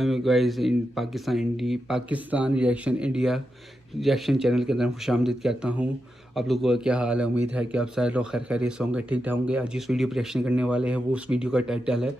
अस्सलाम guys in Pakistan reaction channel के अंदर खुशामदीद कहता हूँ। आप लोगों का क्या हाल है? उम्मीद है कि आप सारे लोग खैर खैरियत से होंगे, ठीक ठाक होंगे। आज जिस वीडियो पर रिएक्शन करने वाले हैं वो उस वीडियो का टाइटल है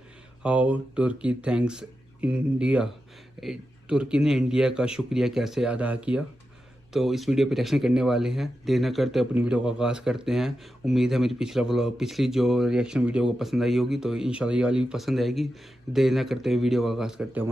हाउ तुर्की थैंक्स इंडिया। तुर्की ने इंडिया का शुक्रिया कैसे अदा किया। तो इस वीडियो पर रिएक्शन करने वाले हैं। देर न करते अपनी वीडियो का आगाज़ करते हैं। उम्मीद है मेरी पिछली जो रिएक्शन वीडियो को पसंद आई होगी, तो इंशाल्लाह ये वाली भी पसंद आएगी। देर न करते हुए वीडियो का आगाज़ करते हैं।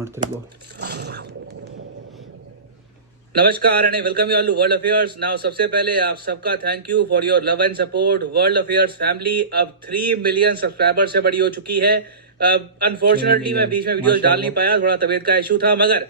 नमस्कार and welcome you all to world affairs. Now सबसे पहले आप सबका thank you for your love and support. World affairs family अब 3 मिलियन सब्सक्राइबर से बड़ी हो चुकी है। अनफॉर्चुनेटली मैं बीच में वीडियोस डाल नहीं पाया, थोड़ा तबीयत का इशू था। मगर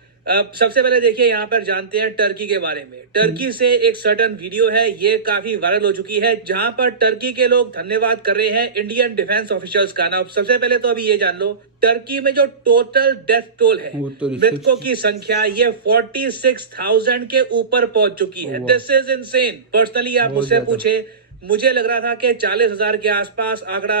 सबसे पहले देखिए, यहाँ पर जानते हैं टर्की के बारे में। टर्की से एक सर्टन वीडियो है, ये काफी वायरल हो चुकी है, जहां पर टर्की के लोग धन्यवाद कर रहे हैं इंडियन डिफेंस ऑफिशियल्स का। ना सबसे पहले तो अभी ये जान लो, टर्की में जो टोटल डेथ टोल है, मृतकों की संख्या, ये 46,000 के ऊपर पहुंच चुकी है। This is insane. पर्सनली आप मुझसे पूछे, मुझे लग रहा था कि 40,000 के आसपास आंकड़ा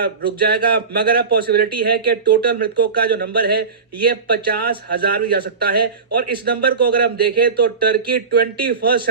रुक जाएगा, मगर अब पॉसिबिलिटी है कि टोटल मृतकों का जो नंबर है ये 50,000 भी जा सकता है। और इस नंबर को अगर हम देखें तो टर्की 21st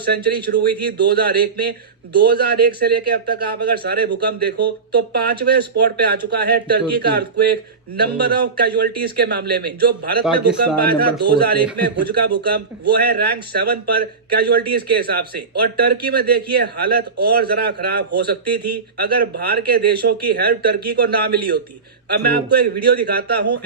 सेंचुरी शुरू हुई थी 2001 में। 2001 से लेकर अब तक आप अगर सारे भूकंप देखो तो 5वें स्पॉट पे आ चुका है टर्की का अर्थक्वेक नंबर ऑफ कैजुअलिटीज के मामले में। जो भारत में भूकंप आया था 2001 में, भुज का भूकंप, वो है रैंक 7 पर कैजुअलिटीज के हिसाब से। और टर्की में देखिए हालत और जरा खराब हो सकती थी अगर बाहर के देशों की हेल्प टर्की को ना मिली होती। अब मैं आपको एक वीडियो दिखाता हूँ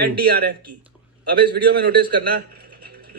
एनडीआरएफ की। अब इस वीडियो में नोटिस करना,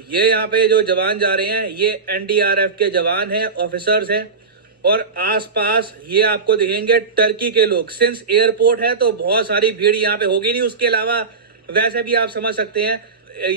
ये यहाँ पे जो जवान जा रहे हैं ये एनडीआरएफ के जवान हैं, ऑफिसर्स हैं। और आसपास ये आपको दिखेंगे टर्की के लोग। सिंस एयरपोर्ट है तो बहुत सारी भीड़ यहाँ पे होगी नहीं। उसके अलावा वैसे भी आप समझ सकते हैं,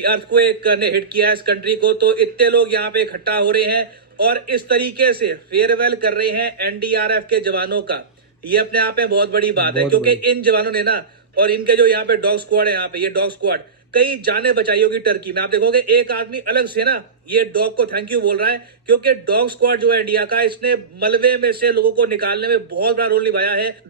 अर्थक्वेक ने हिट किया है इस कंट्री को, तो इतने लोग यहाँ पे इकट्ठा हो रहे हैं और इस तरीके से फेयरवेल कर रहे हैं एनडीआरएफ के जवानों का। ये अपने आप में बहुत बड़ी बात है, क्योंकि इन जवानों ने ना, और इनके जो यहाँ पे डॉग स्क्वाड है, यहाँ पे ये डॉग स्क्वाड कई जानें बचाई होगी टर्की में। आप देखोगे एक आदमी अलग से ना ये डॉग को थैंक यू बोल रहा है, क्योंकि डॉग स्क्वाड जो है इंडिया का, इसने मलबे में से लोगों को निकालने में बहुत बड़ा रोल निभाया है।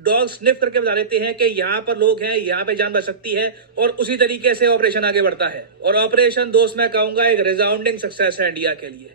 डॉग स्निफ करके बता देते हैं कि यहाँ पर लोग हैं, यहाँ पे जान बच सकती है, और उसी तरीके से ऑपरेशन आगे बढ़ता है। और ऑपरेशन दोस्त मैं कहूंगा एक रिजाउंडिंग सक्सेस है इंडिया के लिए,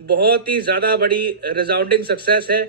बहुत ही ज्यादा बड़ी रिजाउंडिंग सक्सेस है।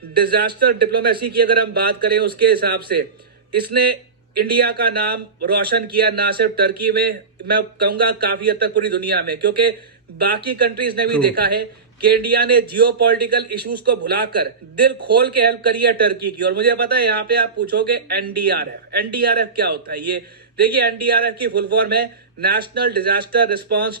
डिजास्टर डिप्लोमेसी की अगर हम बात करें उसके हिसाब से इसने इंडिया का नाम रोशन किया, ना सिर्फ टर्की में, मैं कहूंगा काफी हद तक पूरी दुनिया में, क्योंकि बाकी कंट्रीज ने भी देखा है कि इंडिया ने जियोपॉलिटिकल इश्यूज को भुलाकर दिल खोल के हेल्प करी है टर्की की। और मुझे पता है यहाँ पे आप पूछोगे एनडीआरएफ क्या होता है। ये देखिए, एनडीआरएफ की फुल फॉर्म है नेशनल डिजास्टर रिस्पांस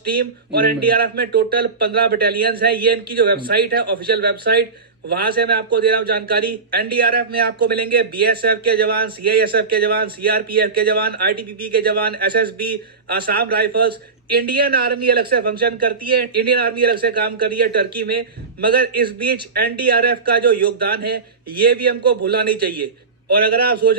टीम, और एनडीआरएफ में टोटल 15 बटालियंस हैं। ये इनकी जो वेबसाइट है, ऑफिशियल वेबसाइट, वहां से मैं आपको दे रहा हूं जानकारी। एनडीआरएफ में आपको मिलेंगे बीएसएफ के जवान, सीआईएसएफ के जवान, सीआरपीएफ के जवान, आईटीबीपी के जवान, SSB, Assam rifles. Indian army अलग से फंक्शन करती है, इंडियन आर्मी अलग से काम कर रही है टर्की में। मगर इस बीच एनडीआरएफ का जो योगदान है ये भी हमको भूलना नहीं चाहिए। और अगर आप सोच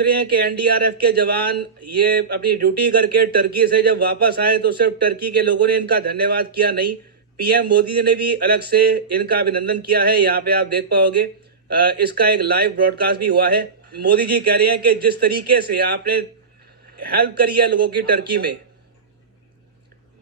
रहे हैं कि एनडीआरएफ के जवान ये अपनी ड्यूटी करके टर्की से जब वापस आए तो सिर्फ टर्की के लोगों ने इनका धन्यवाद किया, नहीं, पीएम मोदी ने भी अलग से इनका अभिनंदन किया है। यहाँ पे आप देख पाओगे, इसका एक लाइव ब्रॉडकास्ट भी हुआ है। मोदी जी कह रहे हैं कि जिस तरीके से आपने हेल्प करी है लोगों की टर्की में,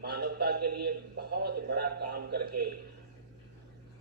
मानवता के लिए बहुत बड़ा काम करके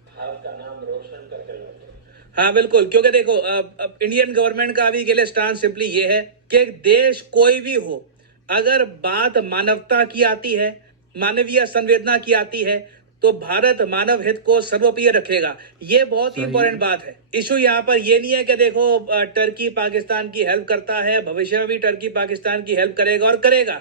भारत का नाम रोशन करके लौटे। हाँ बिल्कुल, क्योंकि देखो अब इंडियन गवर्नमेंट का अभी के लिए स्टांस सिंपली ये है कि देश कोई भी हो, अगर बात मानवता की आती है, मानवीय संवेदना की आती है, तो भारत मानव हित को सर्वोपरि रखेगा। ये बहुत ही इंपॉर्टेंट बात है। इशू यहाँ पर ये नहीं है कि देखो टर्की पाकिस्तान की हेल्प करता है, भविष्य में भी टर्की पाकिस्तान की हेल्प करेगा और करेगा।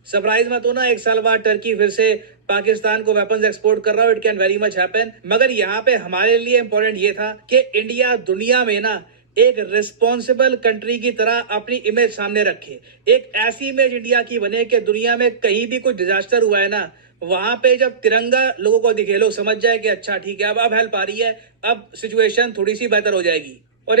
सरप्राइज मत होना, एक साल बाद टर्की फिर से पाकिस्तान को वेपन्स एक्सपोर्ट कर रहा हो, it can very much happen. मगर यहाँ पे हमारे लिए इंपॉर्टेंट ये था कि इंडिया दुनिया में ना एक रिस्पॉन्सिबल कंट्री की तरह अपनी इमेज सामने रखे। एक ऐसी इमेज इंडिया की बने कि दुनिया में कहीं भी कुछ डिजास्टर हुआ है ना, वहां पे जब तिरंगा लोगों को दिखे, लोग समझ जाए कि अच्छा ठीक है, अब हेल्प आ रही है, अब सिचुएशन थोड़ी सी बेहतर हो जाएगी। और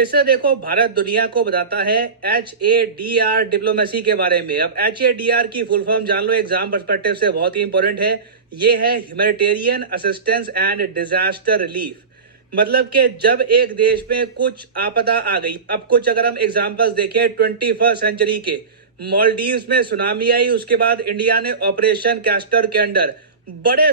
इससे देखो भारत दुनिया को बताता है HADR डिप्लोमेसी के बारे में। अब HADR की फुल फॉर्म जान लो, एग्जाम पर्सपेक्टिव से बहुत ही इंपॉर्टेंट है। ये है humanitarian assistance and disaster relief. मतलब कि जब एक देश में कुछ आपदा आ गई, अब कुछ अगर हम एग्जांपल्स देखें 21st सेंचुरी के, मालदीव्स में सुनामी आई, उसके बाद इंडिया ने ऑपरेशन कैस्टर के अंडर बड़े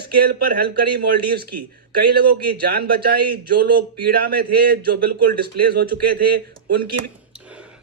स्केल पर हेल्प करी मालदीव्स की, कई लोगों की जान बचाई, जो लोग पीड़ा में थे, जो बिल्कुल डिस्प्लेस हो चुके थे, उनकी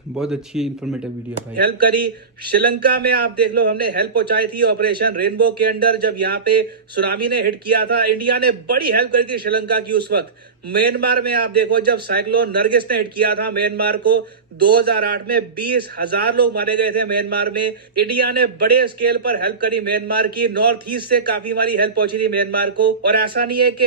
बहुत अच्छी इन्फॉर्मेटिव वीडियो भाई। हेल्प करी। श्रीलंका में आप देख लो, हमने हेल्प पहुंचाई थी ऑपरेशन रेनबो के अंडर, जब यहाँ पे सुनामी ने हिट किया था, इंडिया ने बड़ी हेल्प करी थी श्रीलंका की उस वक्त। म्यांमार में आप देखो, जब साइक्लोन नरगिस ने हिट किया था म्यांमार को 2008 में 20,000 लोग मारे गए थे म्यांमार में, इंडिया ने बड़े स्केल पर हेल्प करी म्यांमार की। नॉर्थ ईस्ट से काफी हमारी हेल्प पहुंची थी म्यांमार को। और ऐसा नहीं है कि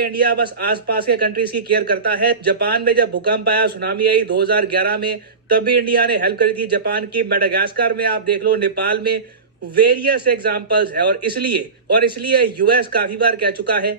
इंडिया बस आसपास के कंट्रीज की केयर करता है। जापान में जब भूकंप आया, सुनामी आई 2011 में, तब भी इंडिया ने हेल्प करी थी जापान की। मेडागास्कर में आप देख लो, नेपाल में, वेरियस एग्जांपल्स है। और इसलिए यूएस काफी बार कह चुका है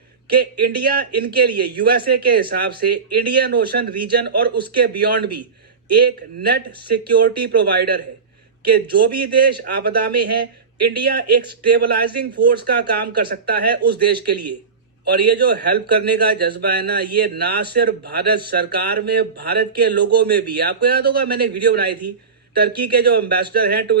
कि इंडिया इनके लिए, यूएसए के हिसाब से, इंडियन ओशन रीजन और उसके बियॉन्ड भी एक नेट सिक्योरिटी प्रोवाइडर है, कि जो भी देश आपदा में है, इंडिया एक स्टेबलाइजिंग फोर्स का काम कर सकता है उस देश के लिए। और ये जो हेल्प करने का जज्बा है ना, ये ना सिर्फ भारत सरकार में, भारत के लोगों में भी। आपको याद होगा, मैंने एक वीडियो बनाई थी, टर्की के जो एम्बेसडर हैं टू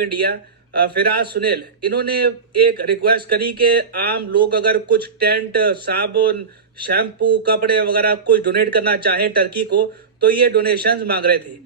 इंडिया, फिराज सुनील, इन्होंने एक रिक्वेस्ट करी कि आम लोग अगर कुछ टेंट, साबुन, शैम्पू, कपड़े वगैरह कुछ डोनेट करना चाहें टर्की को, तो ये डोनेशंस मांग रहे थे।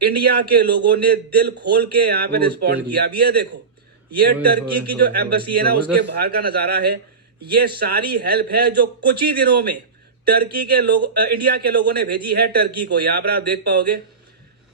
इंडिया के लोगों ने दिल खोल के यहाँ पे रिस्पॉन्ड किया। अब ये देखो, ये टर्की की जो एम्बेसी है ना, उसके बाहर का नजारा है। ये सारी हेल्प है जो कुछ ही दिनों में टर्की के लोग, इंडिया के लोगों ने भेजी है टर्की को। यहाँ पर आप देख पाओगे,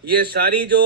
ये सारी जो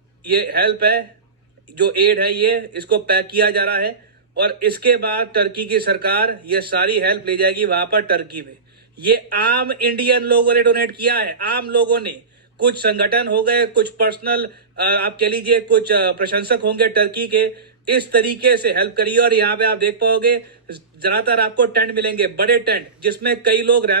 ये हेल्प है, जो एड है, ये इसको पैक किया जा रहा है। और इसके बाद टर्की की सरकार ये सारी हेल्प ले जाएगी वहां पर टर्की में। ये आम इंडियन लोगों ने डोनेट किया है, आम लोगों ने। कुछ संगठन हो गए, कुछ पर्सनल, आप कह लीजिए कुछ प्रशंसक होंगे टर्की के, इस तरीके से हेल्प करिए। और यहाँ पे आप देख पाओगे, ज्यादातर आपको टेंट मिलेंगे, बड़े टेंट, जिसमें कई लोग रह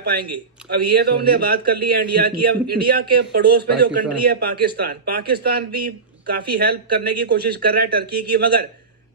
पाएंगे। अब ये तो हमने बात कर ली है इंडिया की। अब इंडिया के पड़ोस में जो कंट्री है पाकिस्तान भी काफी हेल्प करने की कोशिश कर रहा है टर्की की। मगर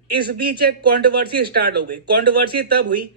इस बीच एक कंट्रोवर्सी स्टार्ट हो गई। कंट्रोवर्सी तब हुई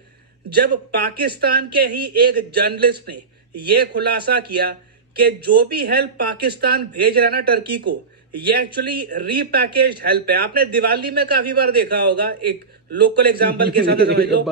जब पाकिस्तान के ही एक जर्नलिस्ट ने यह खुलासा किया कि जो भी हेल्प पाकिस्तान भेज रहा है ना टर्की को, ये एक्चुअली रीपैकेज्ड हेल्प है। आपने दिवाली में काफी बार देखा होगा, एक लोकल एग्जांपल के साथ समझ लो,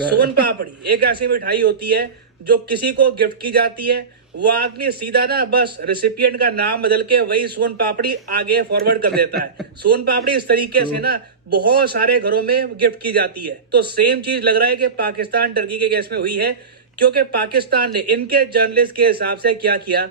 सोन पापड़ी एक ऐसी मिठाई होती है जो किसी को गिफ्ट की जाती है, वो आदमी सीधा ना बस रेसिपिएंट का नाम बदल के वही सोन पापड़ी आगे फॉरवर्ड कर देता है। सोन पापड़ी इस तरीके से ना बहुत सारे घरों में गिफ्ट की जाती है। तो सेम चीज लग रहा है कि पाकिस्तान टर्की के केस में हुई है, क्योंकि पाकिस्तान ने इनके जर्नलिस्ट के हिसाब से क्या किया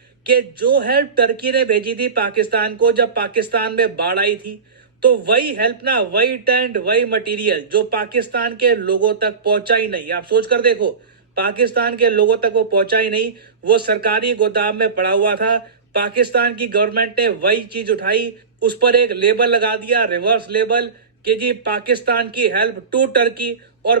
कि जो हेल्प टर्की ने भेजी थी पाकिस्तान को, जब पाकिस्तान में बाढ़ आई थी, तो वही हेल्प ना, वही टेंट, वही मटेरियल जो पाकिस्तान के लोगों तक पहुंचा ही नहीं। आप सोच कर देखो, पाकिस्तान के लोगों तक वो पहुंचा ही नहीं, वो सरकारी गोदाम में पड़ा हुआ था। पाकिस्तान की गवर्नमेंट ने वही चीज उठाई, उस पर एक लेबल लगा दिया, रिवर्स लेबल, कि जी पाकिस्तान की हेल्प टू टर्की, और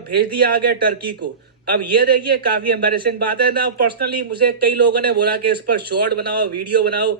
भेज दिया आगे टर्की को। अब ये देखिए, काफी एम्बैरेसिंग बात है ना। पर्सनली मुझे कई लोगों ने बोला कि इस पर शॉर्ट बनाओ, वीडियो बनाओ,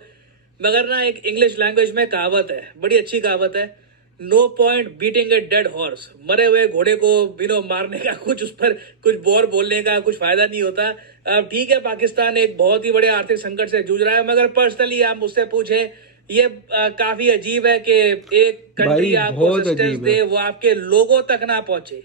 मगर ना एक इंग्लिश लैंग्वेज में कहावत है, बड़ी अच्छी कहावत है, no point beating a dead horse. मरे हुए घोड़े को मारने का, कुछ उस पर कुछ बोर बोलने का कुछ फायदा नहीं होता। अब ठीक है, पाकिस्तान एक बहुत ही बड़े आर्थिक संकट से जूझ रहा है, मगर पर्सनली आप मुझसे पूछे, ये काफी अजीब है कि एक कंट्री आपको असिस्टेंस दे, वो आपके लोगों तक ना पहुंचे,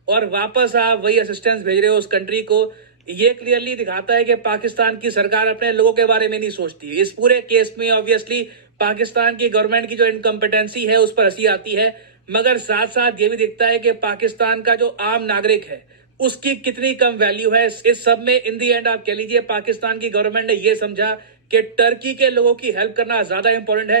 और वापस आप वही असिस्टेंस भेज रहे हो उस कंट्री को। ये क्लियरली दिखाता है कि पाकिस्तान की सरकार अपने लोगों के बारे में नहीं सोचती। इस पूरे केस में ऑब्वियसली पाकिस्तान की गवर्नमेंट की जो इनकम्पिटेंसी है उस पर हंसी आती है, मगर साथ साथ ये भी दिखता है कि पाकिस्तान का जो आम नागरिक है उसकी कितनी कम वैल्यू है। इस सब में इन दी एंड आप कह लीजिए पाकिस्तान की गवर्नमेंट ने ये समझा कि टर्की के लोगों की हेल्प करना ज्यादा इंपॉर्टेंट है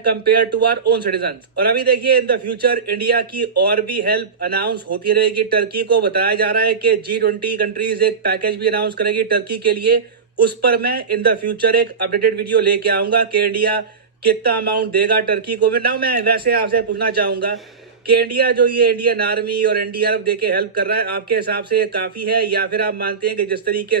compare to our own citizens. और अभी देखिए, इन द फ्यूचर इंडिया की और भी हेल्प अनाउंस होती रहेगी टर्की को। बताया जा रहा है कि G20 कंट्रीज एक पैकेज भी अनाउंस करेगी टर्की के लिए। उस पर मैं इन द फ्यूचर एक अपडेटेड वीडियो लेके आऊंगा कि इंडिया कितना अमाउंट देगा टर्की को। ना मैं वैसे आपसे पूछना चाहूंगा कि इंडिया जो ये इंडियन आर्मी और NDRF दे के हेल्प कर रहा है, आपके हिसाब से काफी है, या फिर आप मानते हैं कि जिस तरीके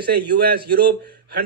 से US, यूरोप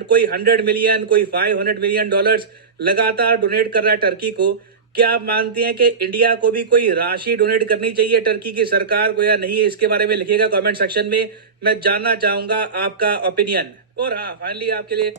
कोई 100 मिलियन, कोई 500 मिलियन डॉलर्स लगातार डोनेट कर रहा है टर्की को, क्या आप मानते हैं कि इंडिया को भी कोई राशि डोनेट करनी चाहिए टर्की की सरकार को या नहीं? इसके बारे में लिखिएगा कमेंट सेक्शन में, मैं जानना चाहूंगा आपका ओपिनियन। और हाँ, फाइनली आपके लिए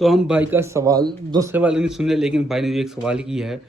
तो हम भाई का सवाल दूसरे वाले नहीं सुन रहे, लेकिन भाई ने जो एक सवाल किया है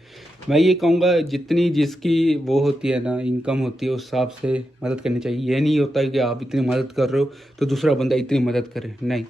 मैं ये कहूँगा जितनी जिसकी वो होती है ना, इनकम होती है, उस हिसाब से मदद करनी चाहिए। ये नहीं होता है कि आप इतनी मदद कर रहे हो तो दूसरा बंदा इतनी मदद करे, नहीं।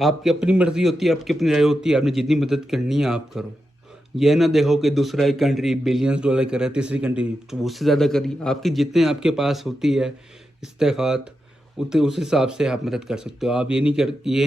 आपकी अपनी मर्जी होती है, आपकी अपनी राय होती है, आपने जितनी मदद करनी है आप करो। ये ना देखो कि दूसरा एक कंट्री बिलियंस डॉलर कर रहा है, तीसरी कंट्री तो उससे ज़्यादा करिए। आपकी जितने आपके पास होती है इस्तेकात, उतने उस हिसाब से आप मदद कर सकते हो। आप ये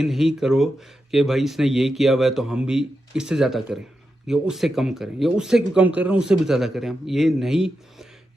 नहीं करो कि भाई इसने ये किया हुआ है तो हम भी इससे ज़्यादा करें, या उससे कम करें, या उससे क्यों कम कर रहे हैं उससे भी ज़्यादा करें हम। ये नहीं,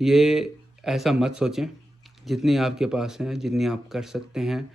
ये ऐसा मत सोचें। जितनी आपके पास हैं, जितनी आप कर सकते हैं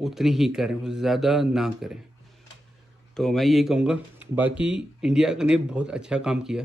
उतनी ही करें, उससे ज़्यादा ना करें। तो मैं यही कहूँगा। बाकी इंडिया ने बहुत अच्छा काम किया।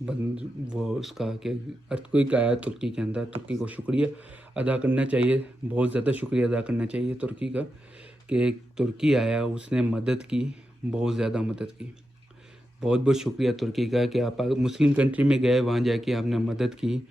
वो उसका कि अर्थक्वेक आया तुर्की के अंदर, तुर्की को शुक्रिया अदा करना चाहिए, बहुत ज़्यादा शुक्रिया अदा करना चाहिए तुर्की का, कि तुर्की आया, उसने मदद की, बहुत ज़्यादा मदद की। बहुत बहुत शुक्रिया तुर्की का कि आप मुस्लिम कंट्री में गए, वहाँ जाके आपने मदद की,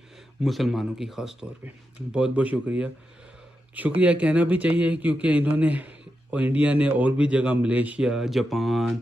मुसलमानों की ख़ास तौर पे। बहुत बहुत शुक्रिया। शुक्रिया कहना भी चाहिए क्योंकि इन्होंने और इंडिया ने और भी जगह, मलेशिया, जापान,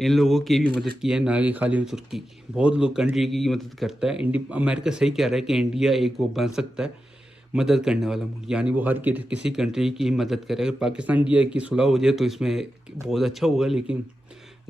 इन लोगों की भी मदद की है, ना कि खाली तुर्की की। बहुत लोग कंट्री की मदद करता है। अमेरिका सही कह रहा है कि इंडिया एक वो बन सकता है मदद करने वाला मुल्क, यानी वो हर किसी कंट्री की मदद करे। अगर पाकिस्तान इंडिया की सुलह हो जाए तो इसमें बहुत अच्छा होगा, लेकिन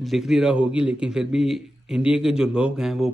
दिख नहीं रहा होगी। लेकिन फिर भी इंडिया के जो लोग हैं वो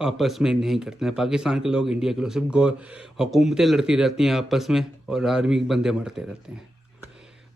आपस में नहीं करते हैं। पाकिस्तान के लोग, इंडिया के लोग सिर्फ हुकूमतें लड़ती रहती हैं आपस में, और आर्मी के बंदे मरते रहते हैं।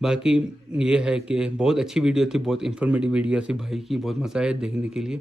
बाकी ये है कि बहुत अच्छी वीडियो थी, बहुत इंफॉर्मेटिव वीडियो थी भाई की, बहुत मज़ा आया देखने के लिए।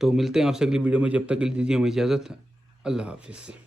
तो मिलते हैं आपसे अगली वीडियो में, जब तक के लिए दीजिए हमें इजाज़त। अल्लाह हाफिज़।